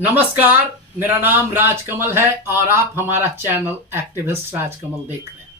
नमस्कार, मेरा नाम राजकमल है और आप हमारा चैनल एक्टिविस्ट राजकमल देख रहे हैं।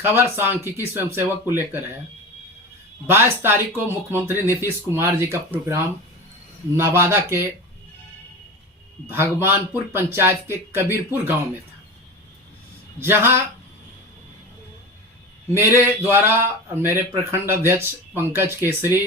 खबर सांख्यिकी स्वयंसेवक को लेकर है। 22 तारीख को मुख्यमंत्री नीतीश कुमार जी का प्रोग्राम नवादा के भगवानपुर पंचायत के कबीरपुर गांव में था, जहां मेरे द्वारा मेरे प्रखंड अध्यक्ष पंकज केसरी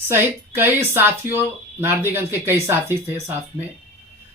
सहित कई साथियों, नारदीगंज के कई साथी थे साथ में,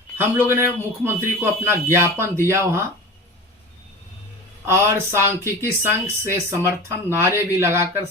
हम लोगों ने मुख्यमंत्री को अपना ज्ञापन दिया वहां और सांख्यिकी संघ से समर्थन नारे भी लगाकर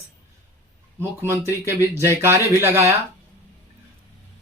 मुख्यमंत्री के भी जयकारे भी लगाया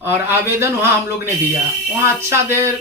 और आवेदन वहां हम लोग ने दिया। वहां अच्छा देर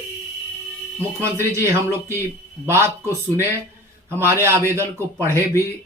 मुख्यमंत्री जी हम लोग की बात को सुने, हमारे आवेदन को पढ़े भी,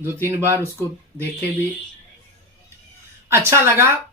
2-3 बार उसको देखे भी, अच्छा लगा।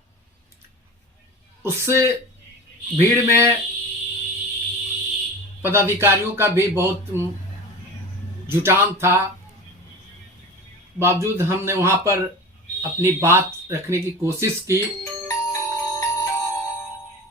उससे भीड़ में पदाधिकारियों का भी बहुत जुटान था, बावजूद हमने वहां पर अपनी बात रखने की कोशिश की।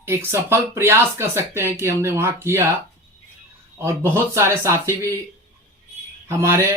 एक सफल प्रयास कर सकते हैं कि हमने वहां किया और बहुत सारे साथी भी हमारे,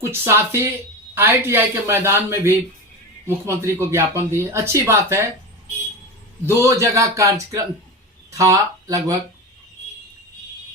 कुछ साथी ITI के मैदान में भी मुख्यमंत्री को ज्ञापन दिए। अच्छी बात है। 2 जगह कार्यक्रम था लगभग,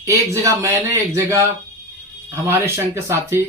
एक जगह मैंने, एक जगह हमारे संघ के साथी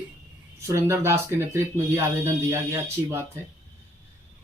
सुरेंद्र दास के नेतृत्व में भी आवेदन दिया गया। अच्छी बात है।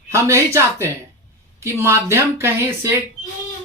हम यही चाहते हैं कि माध्यम कहीं से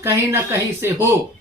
कहीं ना कहीं से हो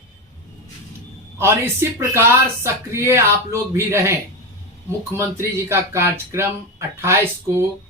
और इसी प्रकार सक्रिय आप लोग भी रहें। मुख्यमंत्री जी का कार्यक्रम 28 को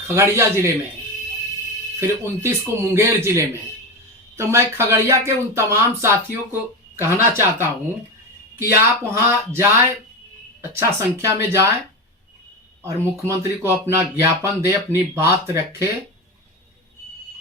खगड़िया जिले में है, फिर 29 को मुंगेर जिले में है। तो मैं खगड़िया के उन तमाम साथियों को कहना चाहता हूं कि आप वहां जाएं, अच्छा संख्या में जाएं और मुख्यमंत्री को अपना ज्ञापन दे, अपनी बात रखे।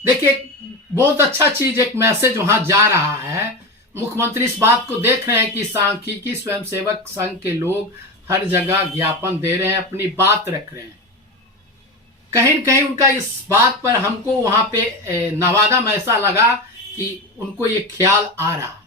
देखिए, बहुत अच्छा चीज, एक मैसेज वहां जा रहा है। मुख्यमंत्री इस बात को देख रहे हैं कि सांख्यिकी स्वयंसेवक संघ के लोग हर जगह ज्ञापन दे रहे हैं, अपनी बात रख रहे हैं। कहीं न कहीं उनका इस बात पर, हमको वहां पे नवादा में ऐसा लगा कि उनको ये ख्याल आ रहा है।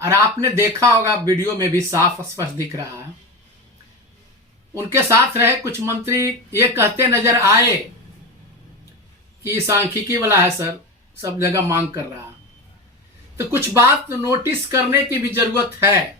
और आपने देखा होगा, वीडियो में भी साफ स्पष्ट दिख रहा है। उनके साथ रहे कुछ मंत्री ये कहते नजर आए कि सांख्यिकी वाला है सर, सब जगह मांग कर रहा है। तो कुछ बात नोटिस करने की भी जरूरत है।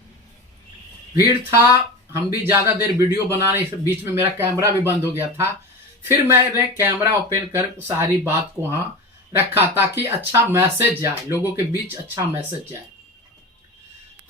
भीड़ था, हम भी ज्यादा देर वीडियो बनाने, बीच में मेरा कैमरा भी बंद हो गया था। फिर मैंने कैमरा ओपन कर सारी बात को वहां रखा ताकि अच्छा मैसेज जाए, लोगों के बीच अच्छा मैसेज जाए।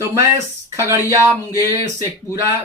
तो मैं खगड़िया, मुंगेर, शेखपुरा,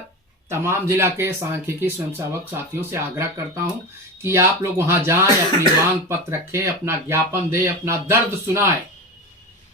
तमाम जिला के सांख्यिकी स्वयंसेवक साथियों से आग्रह करता हूं कि आप लोग वहां जाएं, अपनी मांग पत्र रखें, अपना ज्ञापन दें, अपना दर्द सुनाएं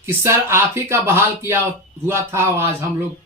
कि सर आप ही का बहाल किया हुआ था, आज हम लोग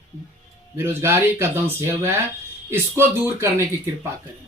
बेरोजगारी का दंश झेल रहे हैं, इसको दूर करने की कृपा करें।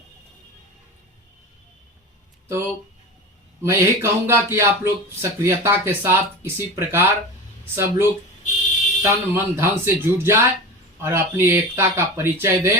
तो मैं यही कहूंगा कि आप लोग सक्रियता के साथ इसी प्रकार सब लोग तन मन धन से जुट जाए और अपनी एकता का परिचय दे।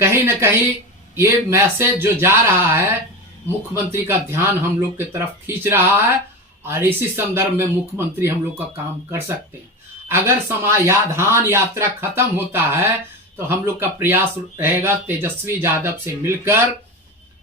कहीं न कहीं ये मैसेज जो जा रहा है, मुख्यमंत्री का ध्यान हम लोग की तरफ खींच रहा है और इसी संदर्भ में मुख्यमंत्री हम लोग का काम कर सकते हैं। अगर समाधान यात्रा खत्म होता है तो हम लोग का प्रयास रहेगा तेजस्वी यादव से मिलकर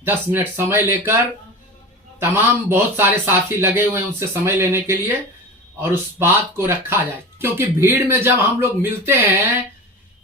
10 मिनट समय लेकर, तमाम बहुत सारे साथी लगे हुए हैं उनसे समय लेने के लिए, और उस बात को रखा जाए। क्योंकि भीड़ में जब हम लोग मिलते हैं,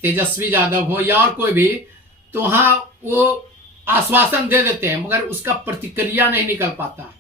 तेजस्वी यादव हो या और कोई भी, तो वहां वो आश्वासन दे देते हैं मगर उसका प्रतिक्रिया नहीं निकल पाता।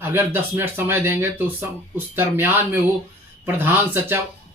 अगर 10 मिनट समय देंगे तो उस दरमियान में वो प्रधान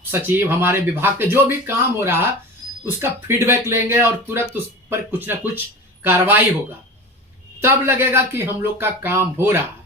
सचिव, हमारे विभाग के जो भी काम हो रहा है उसका फीडबैक लेंगे और तुरंत उस पर कुछ ना कुछ कार्रवाई होगा। तब लगेगा कि हम लोग का काम हो रहा है।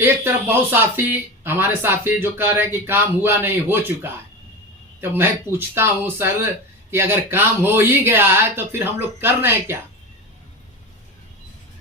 एक तरफ बहुत साथी, हमारे साथी जो कह रहे हैं कि काम हुआ नहीं, हो चुका है। तो मैं पूछता हूं सर कि अगर काम हो ही गया है तो फिर हम लोग कर रहे हैं क्या?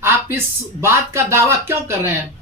आप इस बात का दावा क्यों कर रहे हैं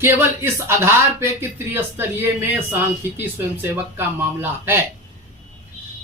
केवल इस आधार पे कि त्रिस्तरीय में सांख्यिकी स्वयंसेवक का मामला है?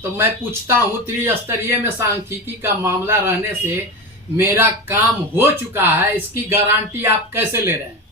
तो मैं पूछता हूं, त्रिस्तरीय में सांख्यिकी का मामला रहने से मेरा काम हो चुका है, इसकी गारंटी आप कैसे ले रहे हैं?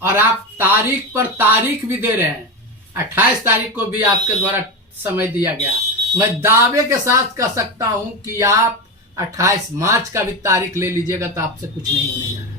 और आप तारीख पर तारीख भी दे रहे हैं। 28 तारीख को भी आपके द्वारा समय दिया गया। मैं दावे के साथ कह सकता हूं कि आप 28 मार्च का भी तारीख ले लीजिएगा तो आपसे कुछ नहीं होने जा रहा।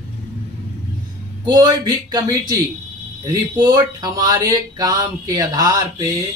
कोई भी कमेटी रिपोर्ट हमारे काम के आधार पे,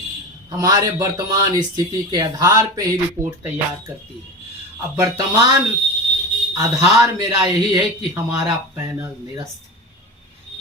हमारे वर्तमान स्थिति के आधार पे ही रिपोर्ट तैयार करती है। अब वर्तमान आधार मेरा यही है कि हमारा पैनल निरस्त है।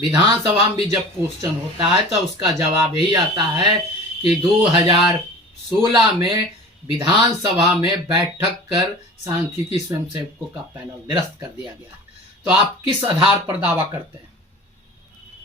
विधानसभा में भी जब क्वेश्चन होता है तो उसका जवाब यही आता है कि 2016 में विधानसभा में बैठक कर सांख्यिकी स्वयंसेवकों का पैनल निरस्त कर दिया गया। तो आप किस आधार पर दावा करते हैं?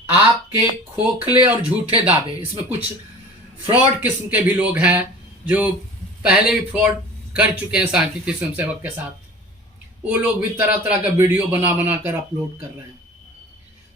आपके खोखले और झूठे दावे, इसमें कुछ फ्रॉड किस्म के भी लोग हैं जो पहले भी फ्रॉड कर चुके हैं सांख्यिकी स्वयंसेवक के साथ। वो लोग भी तरह तरह का वीडियो बना बना कर अपलोड कर रहे हैं।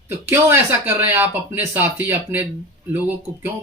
तो क्यों ऐसा कर रहे हैं आप? अपने साथी, अपने लोगों को क्यों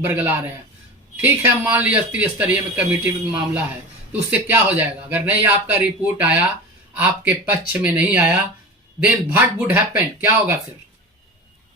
बरगला रहे हैं? ठीक है, मान लिया त्रिस्तरीय में कमेटी में मामला है तो उससे क्या हो जाएगा? अगर नहीं आपका रिपोर्ट आया, आपके पक्ष में नहीं आया, देन व्हाट वुड हैपन? क्या होगा फिर?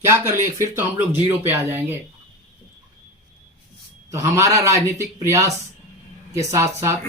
क्या कर लिए? फिर तो हम लोग जीरो पे आ जाएंगे। तो हमारा राजनीतिक प्रयास के साथ साथ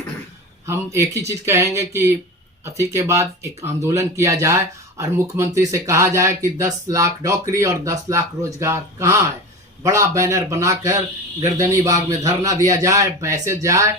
हम एक ही चीज कहेंगे कि अति के बाद एक आंदोलन किया जाए और मुख्यमंत्री से कहा जाए कि 10 लाख नौकरी और 10 लाख रोजगार कहाँ है। बड़ा बैनर बनाकर गर्दनी बाग में धरना दिया जाए, मैसेज जाए,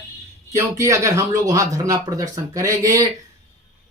क्योंकि अगर हम लोग वहां धरना प्रदर्शन करेंगे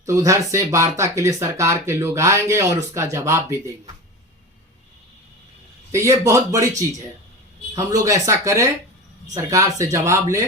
तो उधर से वार्ता के लिए सरकार के लोग आएंगे और उसका जवाब भी देंगे। तो ये बहुत बड़ी चीज है। हम लोग ऐसा करें, सरकार से जवाब ले।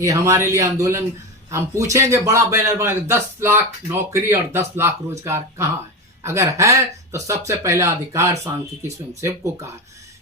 ये हमारे लिए आंदोलन, हम पूछेंगे बड़ा बैनर बना 10 लाख नौकरी और 10 लाख रोजगार कहाँ है। अगर है तो सबसे पहला अधिकार सांख्यिकी स्वयंसेवकों का है,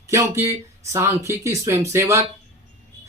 क्योंकि सांख्यिकी स्वयंसेवक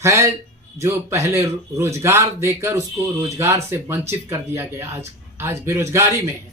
है जो पहले रोजगार देकर उसको रोजगार से वंचित कर दिया गया, आज बेरोजगारी में है।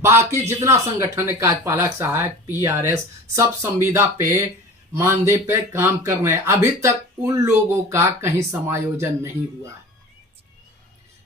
बाकी जितना संगठन है, कार्यपालक सहायक, पीआरएस, सब संविदा पे, मानदेय पे काम कर रहे हैं। अभी तक उन लोगों का कहीं समायोजन नहीं हुआ है।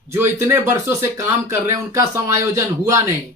जो इतने वर्षों से काम कर रहे हैं उनका समायोजन हुआ नहीं,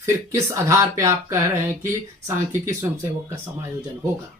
फिर किस आधार पे आप कह रहे हैं कि सांख्यिकी स्वयंसेवक का समायोजन होगा?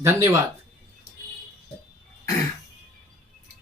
धन्यवाद।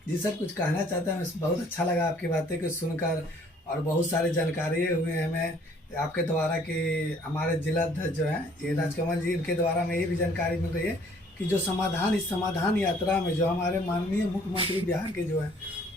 जी सर, कुछ कहना चाहता हूँ। बहुत अच्छा लगा आपकी बातें को सुनकर और बहुत सारी जानकारी हुई है हमें आपके द्वारा कि हमारे जिला अध्यक्ष जो हैं ये राजकमल जी, इनके द्वारा में ये भी जानकारी मिल रही है कि जो समाधान, इस समाधान यात्रा में जो हमारे माननीय मुख्यमंत्री बिहार के जो हैं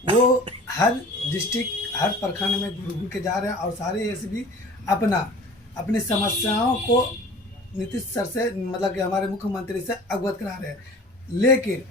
वो हर डिस्ट्रिक्ट, हर प्रखंड में घूर घूर के जा रहे हैं और सारे एसबी अपनी समस्याओं को नीतीश सर से, मतलब कि हमारे मुख्यमंत्री से अवगत करा रहे हैं। लेकिन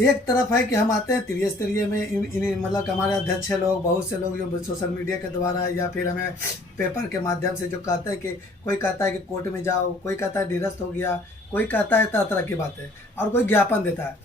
एक तरफ है कि हम आते हैं त्रिस्तरीय में, इन मतलब कि हमारे अध्यक्ष लोग, बहुत से लोग जो सोशल मीडिया के द्वारा या फिर हमें पेपर के माध्यम से जो कहते हैं कि कोई कहता है कि कोर्ट में जाओ, कोई कहता है निरस्त हो गया, कोई कहता है तरह तरह की बातें, और कोई ज्ञापन देता है।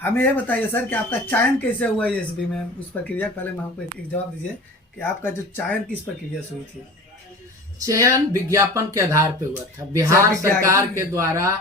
हमें ये बताइए सर कि आपका चयन कैसे हुआ है एसबी में? उस प्रक्रिया पहले मैं हमको एक जवाब दीजिए कि आपका जो चयन किस प्रक्रिया से हुई थी? चयन विज्ञापन के आधार पे हुआ था। बिहार सरकार के द्वारा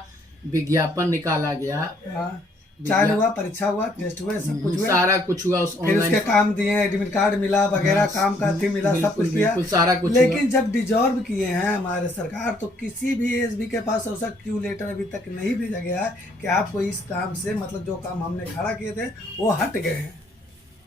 विज्ञापन निकाला गया। चयन हुआ, परीक्षा हुआ, टेस्ट हुआ, सब कुछ हुआ, सारा कुछ हुआ। उस फिर उसके काम दिए, एडमिट कार्ड मिला वगैरह, काम का थी मिला, सब कुछ किया, सारा कुछ। लेकिन जब डिजॉल्व किए हैं हमारे सरकार तो किसी भी एसबी के पास ऐसा क्यू लेटर अभी तक नहीं भेजा गया है कि आपको इस काम से, मतलब जो काम हमने खड़ा किए थे वो हट गए हैं।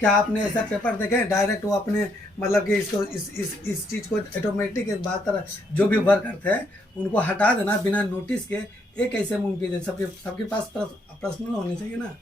क्या आपने ऐसा पेपर देखे डायरेक्ट वो अपने, मतलब कि इसको इस चीज़ को ऑटोमेटिक बात तरह जो भी वर्कर थे उनको हटा देना बिना नोटिस के, ये कैसे मुमकिन है? सबके पास पर्सनल होने चाहिए ना।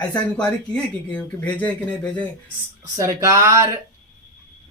ऐसा इंक्वायरी किए कि भेजे कि नहीं भेजे? सरकार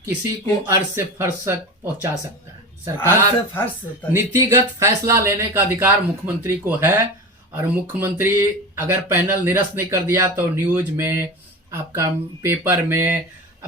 किसी को अर्ज से फर्श तक पहुंचा सकता है। सरकार नीतिगत फैसला लेने का अधिकार मुख्यमंत्री को है, और मुख्यमंत्री अगर पैनल निरस्त नहीं कर दिया तो न्यूज में, आपका पेपर में,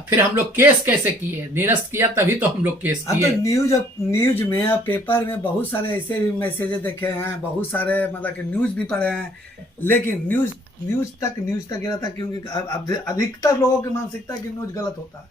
फिर हम लोग केस कैसे किए? निरस्त किया तभी तो हम लोग केस किए। तो न्यूज में और पेपर में बहुत सारे ऐसे भी मैसेजेस देखे हैं, बहुत सारे मतलब कि न्यूज भी पढ़े हैं, लेकिन न्यूज तक गिरा था, क्योंकि अधिकतर लोगों की मानसिकता है कि न्यूज गलत होता है।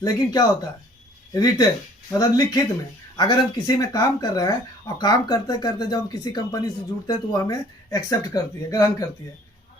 लेकिन क्या होता है, रिटेन मतलब लिखित में अगर हम किसी में काम कर रहे हैं और काम करते करते जब हम किसी कंपनी से जुड़ते हैं तो वो हमें एक्सेप्ट करती है, ग्रहण करती है,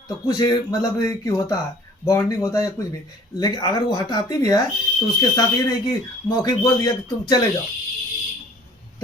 तो कुछ मतलब कि होता है, बॉन्डिंग होता है या कुछ भी। लेकिन अगर वो हटाती भी है तो उसके साथ ये नहीं कि मौखिक बोल दिया कि तुम चले जाओ,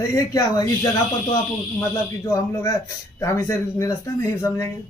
तो ये क्या हुआ इस जगह पर? तो आप मतलब कि जो हम लोग है तो हम इसे निरस्ता नहीं समझेंगे,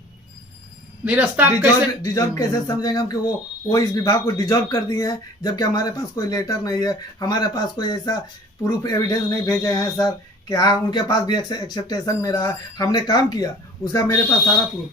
निरस्ता आप कैसे डिजॉल्व कैसे समझेंगे हम कि वो इस विभाग को डिजॉल्व कर दिए हैं, जबकि हमारे पास कोई लेटर नहीं है, हमारे पास कोई ऐसा प्रूफ एविडेंस नहीं भेजे हैं सर कि हाँ उनके पास भी एक्सेप्टेशन में रहा, हमने काम किया उसका मेरे पास सारा प्रूफ